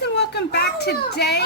guys, and welcome back. Today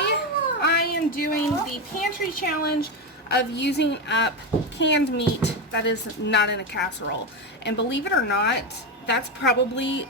I am doing the pantry challenge of using up canned meat that is not in a casserole. And believe it or not, that's probably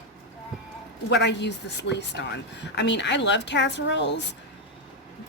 what I use this least on. I mean, I love casseroles,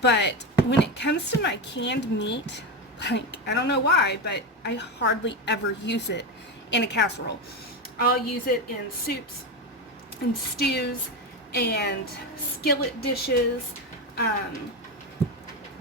but when it comes to my canned meat, like, I don't know why, but I hardly ever use it in a casserole. I'll use it in soups and stews and skillet dishes,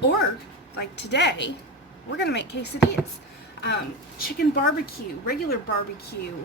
or like today we're gonna make quesadillas, chicken barbecue, regular barbecue,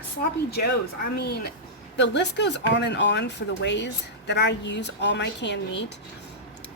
sloppy joes. I mean, the list goes on and on for the ways that I use all my canned meat,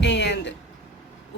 and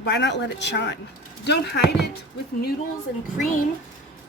why not let it shine? Don't hide it with noodles and cream.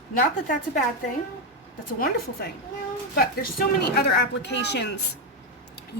Not that that's a bad thing, that's a wonderful thing, but there's so many other applications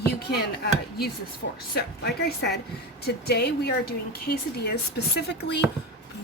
you can use this for. So, like I said, today we are doing quesadillas, specifically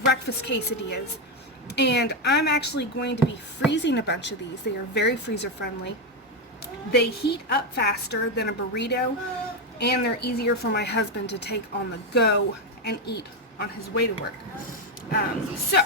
breakfast quesadillas, and I'm actually going to be freezing a bunch of these. They are very freezer friendly. They heat up faster than a burrito, and they're easier for my husband to take on the go and eat on his way to work. So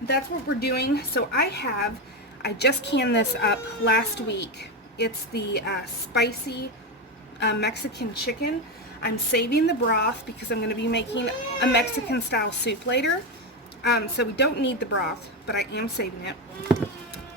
that's what we're doing. So I just canned this up last week. It's the spicy Mexican chicken. I'm saving the broth because I'm going to be making a Mexican style soup later. So we don't need the broth, but I am saving it.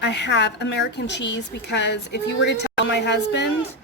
I have American cheese because if you were to tell my husband,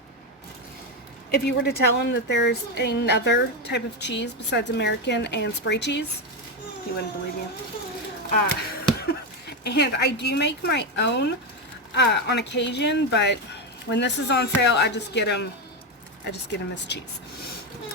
if you were to tell him that there's another type of cheese besides American and spray cheese, he wouldn't believe you. And I do make my own on occasion, but when this is on sale, I just get them as cheese.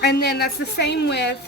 And then that's the same with,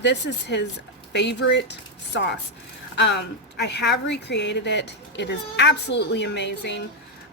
this is his favorite sauce. I have recreated it. It is absolutely amazing.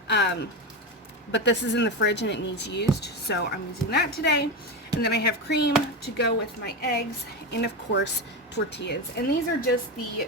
But this is in the fridge and it needs used, so I'm using that today. And then I have cream to go with my eggs, and of course tortillas. And these are just the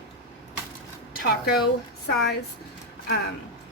taco size.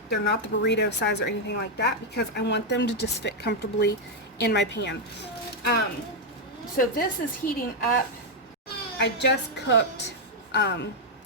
They're not the burrito size or anything like that because I want them to just fit comfortably in my pan. So this is heating up. I just cooked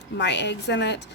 my eggs in it.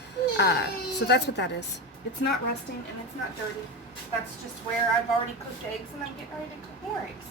So that's what that is. It's not rusting and it's not dirty. That's just where I've already cooked eggs and I'm getting ready to cook more eggs.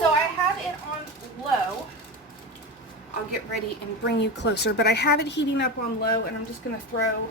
So I have it on low. I'll get ready and bring you closer, but I have it heating up on low, and I'm just going to throw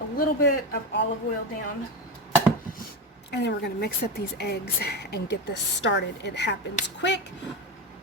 a little bit of olive oil down, and then we're going to mix up these eggs and get this started. It happens quick.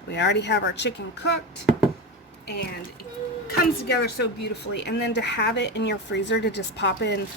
We already have our chicken cooked, and it comes together so beautifully. And then to have it in your freezer to just pop in,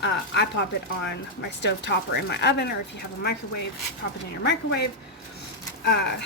I pop it on my stove top or in my oven, or if you have a microwave, pop it in your microwave. Yeah.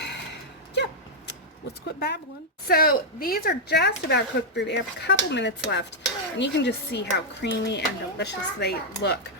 Let's quit babbling. So these are just about cooked through. They have a couple minutes left, and you can just see how creamy and delicious they look.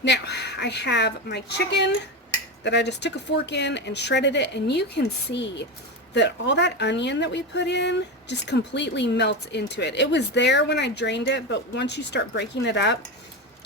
Now, I have my chicken that I just took a fork in and shredded it, and you can see that all that onion that we put in just completely melts into it. It was there when I drained it, but once you start breaking it up,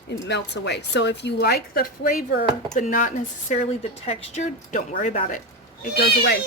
it melts away. So if you like the flavor, but not necessarily the texture, don't worry about it. It goes away.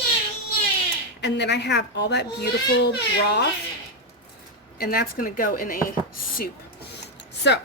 And then I have all that beautiful broth, and that's going to go in a soup. So,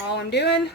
all I'm doing,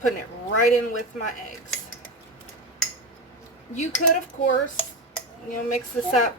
putting it right in with my eggs. You could, of course, mix this up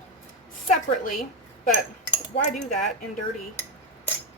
separately, but why do that in dirty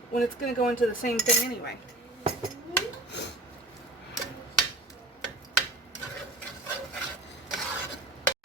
when it's going to go into the same thing anyway?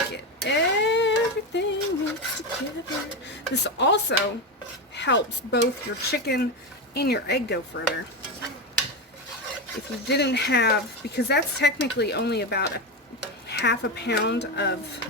Get everything mixed together. This also helps both your chicken and your egg go further. If you didn't have, because that's technically only about half a pound of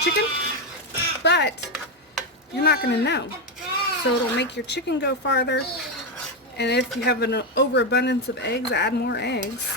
chicken, but you're not going to know. So it'll make your chicken go farther. And if you have an overabundance of eggs, add more eggs.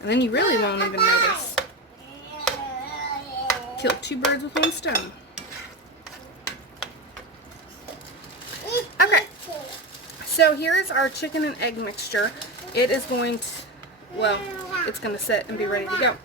And then you really won't even notice. Kill two birds with one stone. Okay, so here is our chicken and egg mixture. It is going to, well, it's going to sit and be ready to go.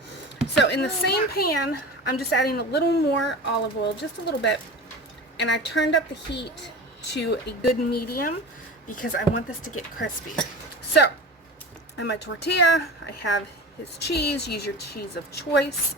So in the same pan, I'm just adding a little more olive oil, just a little bit. And I turned up the heat to a good medium because I want this to get crispy. So, on my tortilla, I have his cheese. Use your cheese of choice.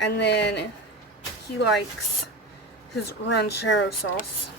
And then he likes his ranchero sauce.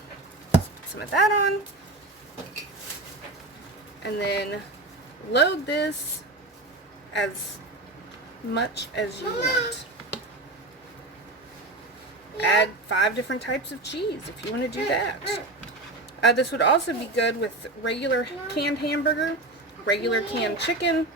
Put some of that on. And then load this as much as you want. Add 5 different types of cheese if you want to do that. This would also be good with regular canned hamburger, regular canned chicken.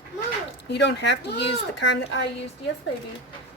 You don't have to use the kind that I used. Yes, baby.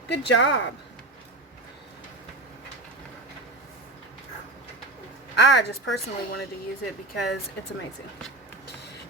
Good job. I just personally wanted to use it because it's amazing.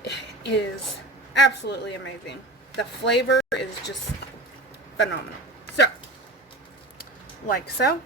It is absolutely amazing. The flavor is just phenomenal. So, like so.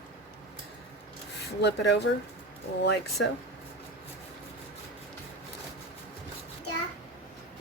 Flip it over like so.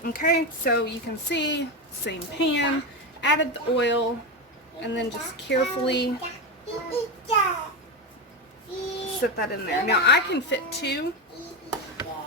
Okay, so you can see, same pan, added the oil, and then just carefully set that in there. Now I can fit 2,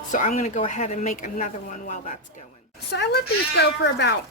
so I'm going to go ahead and make another one while that's going. So I let these go for about,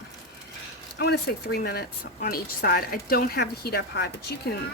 I want to say 3 minutes on each side. I don't have the heat up high, but you can,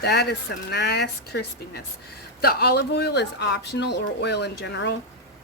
that is some nice crispiness. The olive oil is optional, or oil in general,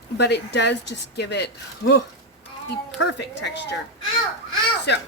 but it does just give it the perfect texture. So,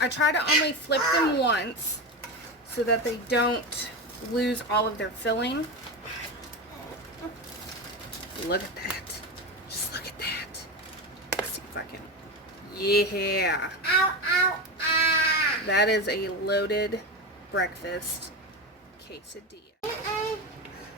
I try to only flip them once so that they don't lose all of their filling. Look at that. Just look at that. Let's see if I can. Yeah. That is a loaded breakfast quesadilla.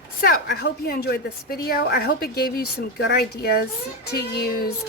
So, I hope you enjoyed this video. I hope it gave you some good ideas to use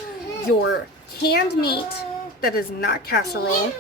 your canned meat that is not casserole.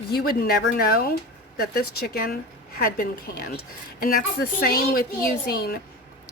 You would never know that this chicken had been canned. And that's the same with using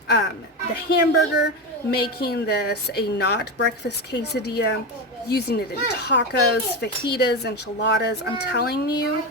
the hamburger, making this a not breakfast quesadilla, using it in tacos, fajitas, enchiladas. I'm telling you,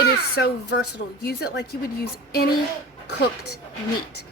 it is so versatile. Use it like you would use any cooked meat.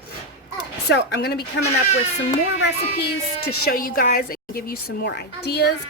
So I'm going to be coming up with some more recipes to show you guys and give you some more ideas.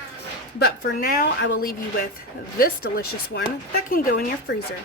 But for now, I will leave you with this delicious one that can go in your freezer.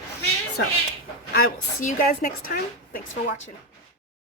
So I will see you guys next time. Thanks for watching.